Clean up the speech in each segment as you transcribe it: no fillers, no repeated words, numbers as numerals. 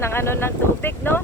ng ano ng tubig, no?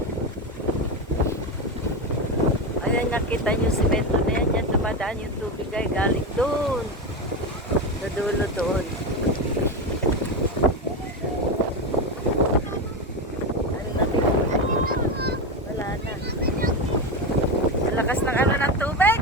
Ayan, nakita nyo simento na yan. Yan dumadaan yung tubig ay galing doon. Sa dulo doon. Ano na dito? Wala na. Ang lakas ng ano ng tubig.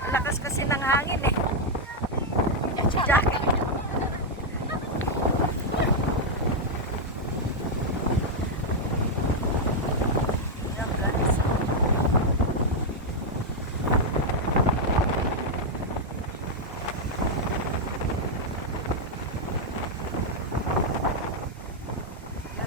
Ang lakas kasi ng hangin eh. Jacket.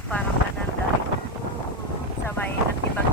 Parang kananda sa may natibag.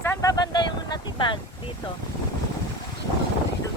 Saan ba banda yung natibag? Dito?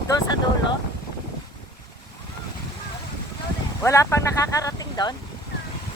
Doon sa dulo? Wala pang nakakarating doon?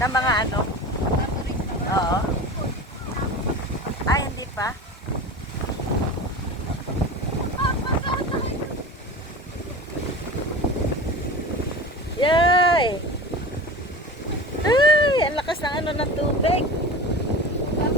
Na mga ano? Oo. Ay, hindi pa? Yay! Ay, ang lakas ng ano ng tubig. Ang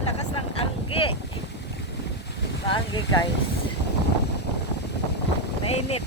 lakas ng angge. Maangge guys. Mainit.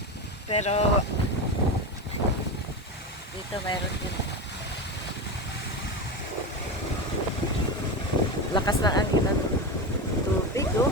Pero dito mayroon din. Lakas ng angge ng tubig oh.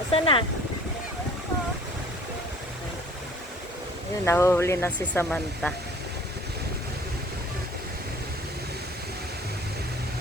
Asan na? Yun, nahuhuli na si Samantha.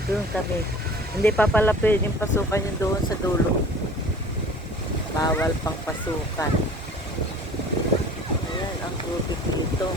Doon kami. Hindi pa pala pwedeng pasukan yung doon sa dulo. Bawal pang pasukan. Ayan, ang tubig dito.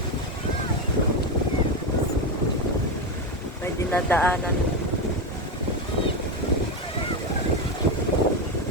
May dinadaanan.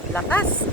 Lakas!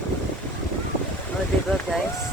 O, diba guys?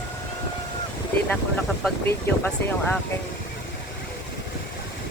Hindi na ako nakapag-video kasi yung aking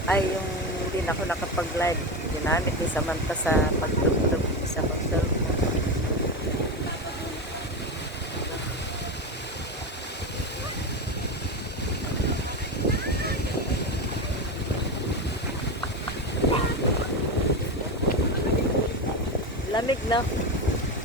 yung hindi na ako nakapag-live. Ginamit ni Samantha sa pagtugtog sa console. Lamig na.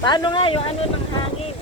Paano nga yung ano ng hangin?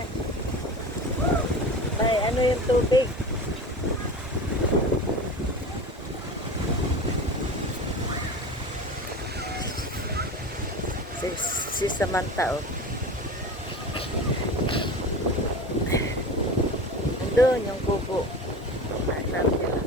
May ano yung tubig? Si Samantha oh. Andun yung kubo. Alam niya.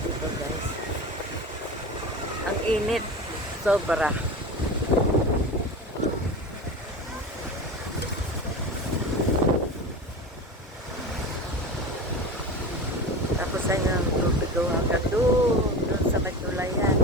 Dito guys. Ang init. Sobra. Tapos ay ang tubig hanggang doon sa Magdulayan.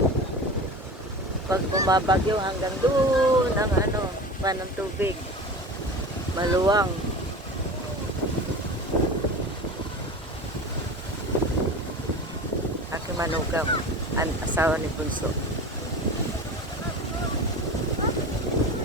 Pag bumabagyo hanggang doon ang ano, pa ng tubig. Maluwang. Aking manugang, ang asawa ni Bunso.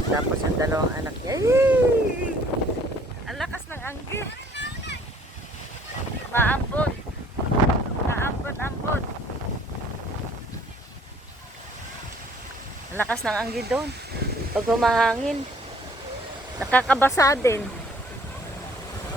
Tapos ang dalawang anak niya. Yay! Ang lakas ng anggi. Maambon. Naambon. Ang lakas ng anggi doon. Pag humahangin, nakakabasa din.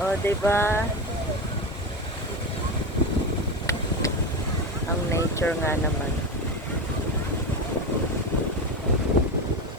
O, diba? Ang nature nga naman.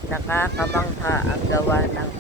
Nakakamangha ang gawa ng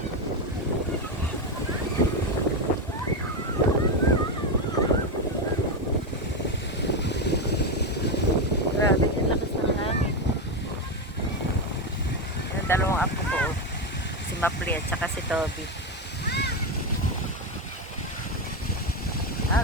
grabe yung lakas ng hangin. Yung dalawang apo ko, si Mapli at saka si Toby.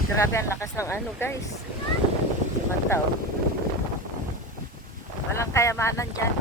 Grabe ang lakas ng ano guys. Samantha oh. Walang kayamanan dyan.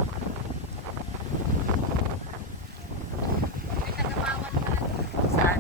Saan?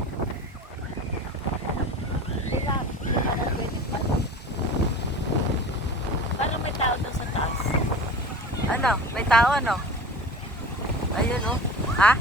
Parang may tao doon sa taas. Ano? May tao ano? Ayun oh. Ha?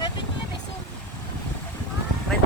May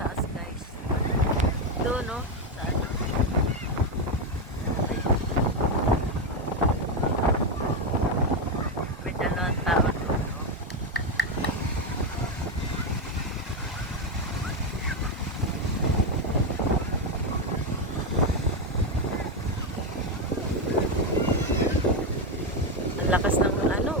lakas ng ano,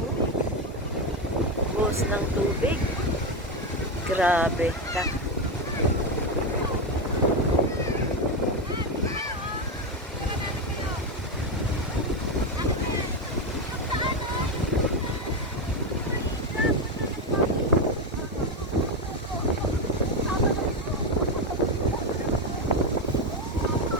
buhos ng tubig. Grabe.